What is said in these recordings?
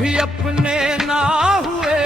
भी अपने ना हुए,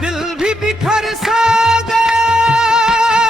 दिल भी बिखर सा गया।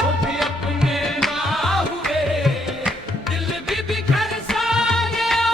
वो भी अपने ना हुए, दिल भी बिखर सा गया।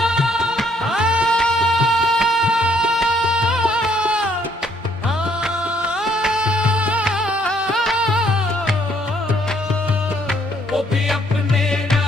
वो भी अपने ना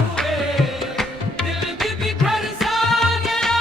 हुए, दिल भी बिखर सा गया।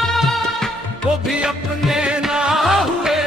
वो भी अपने ना हुए,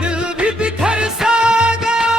दिल भी बिखर सा गया।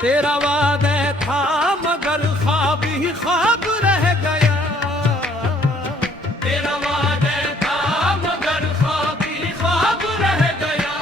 तेरा वादा था मगर ख्वाब ही ख्वाब रह गया। तेरा वादा था मगर ख्वाब ही ख्वाब रह गया।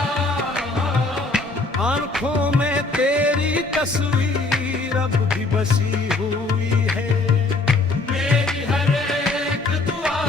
आंखों में तेरी तस्वीर अब भी बसी हुई है। मेरी हर एक दुआ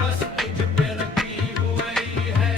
बस तुझ पे रखी हुई है।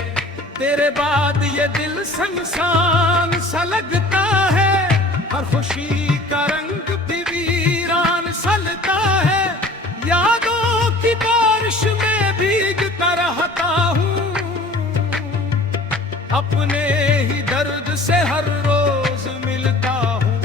तेरे बाद ये दिल संसान सा लगता है। हर खुशी का रंग भी वीरान सलता है। यादों की बारिश में भीगता रहता हूँ। अपने ही दर्द से हर रोज मिलता हूँ।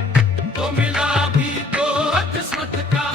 तो मिला भी तो किस्मत का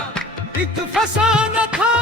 एक फसाना था।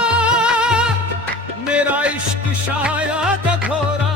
मेरा इश्क शायद अधूरा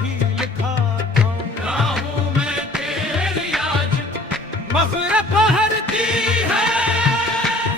ही लिखा था। राहों में तेरी आज मग़रिब पहरती है।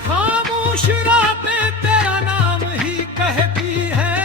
खामोश रातें तेरा नाम ही कहती है।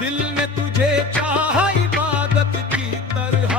दिल ने तुझे चाहा इबादत की तरह।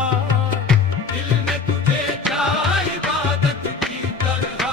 दिल ने तुझे चाहा इबादत की तरह।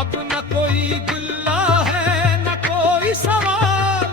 अब न कोई गिल्ला है न कोई सवाल।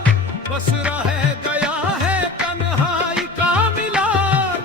बस रह गया है तन्हाई का मिलान।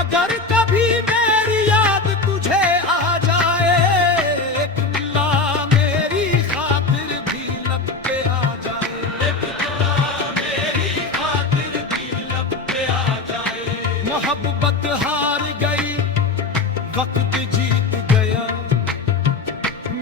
अगर कभी मेरी याद तुझे आ जाए, एक मिला मेरी खातिर भी लब पे आ जाए। एक मिला मेरी खातिर भी लब पे आ जाए। मोहब्बत हार गई, वक्त जीत गया।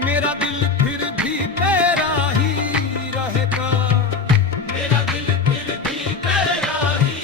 मेरा दिल फिर भी तेरा ही रहेगा। मेरा दिल फिर भी तेरा ही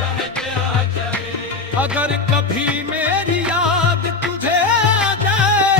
रहता जाए। अगर कभी मेरी याद तुझे आ जाए,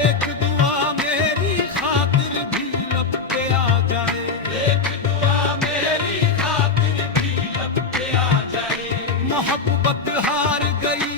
एक दुआ मेरी खातिर भी लब पे आ जाए। एक दुआ मेरी खातिर भी लब पे आ जाए। मोहब्बत हार गई,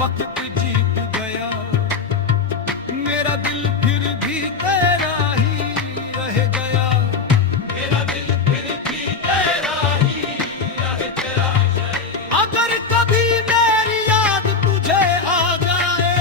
वक्त जीत गया। मेरा दिल फिर भी तेरा ही रह गया। मेरा दिल फिर भी तेरा ही रहता जाए। अगर कभी मेरी याद तुझे आ जाए,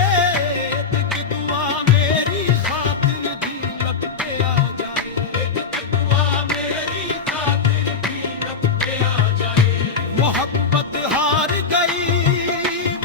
एक दुआ मेरी खातिर भी लब पे आ जाए। एक दुआ मेरी खातिर भी लब पे आ जाए। मोहब्बत हार गई,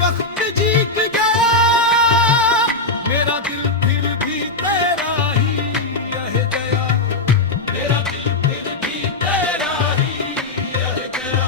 वक्त जीत गया। मेरा दिल फिर भी तेरा ही रह गया। मेरा दिल फिर भी तेरा ही रह गया।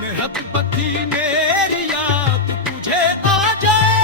मोहब्बती मेरी याद तुझे आ जाए,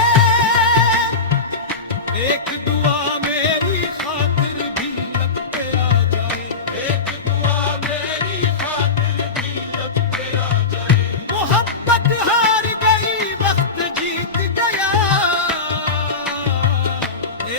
एक दुआ मेरी खातिर भी लब पे आ जाए। एक दुआ मेरी खातिर भी लब पे आ जाए। मोहब्बत हार गई, वक्त जीत गया।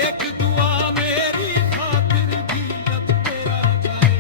एक दुआ मेरी खातिर भी लब पे आ जाए।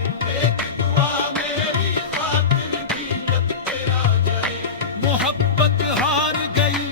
एक दुआ मेरी खातिर भी लब पे आ जाए। मोहब्बत हार गई,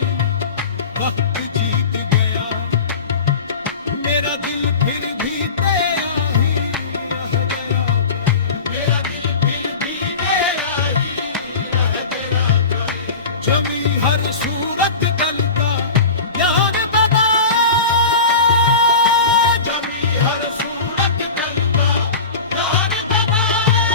वक्त जीत गया। मेरा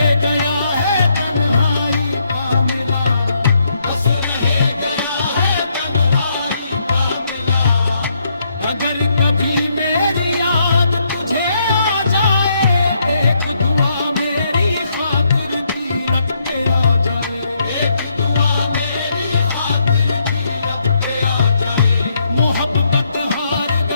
गया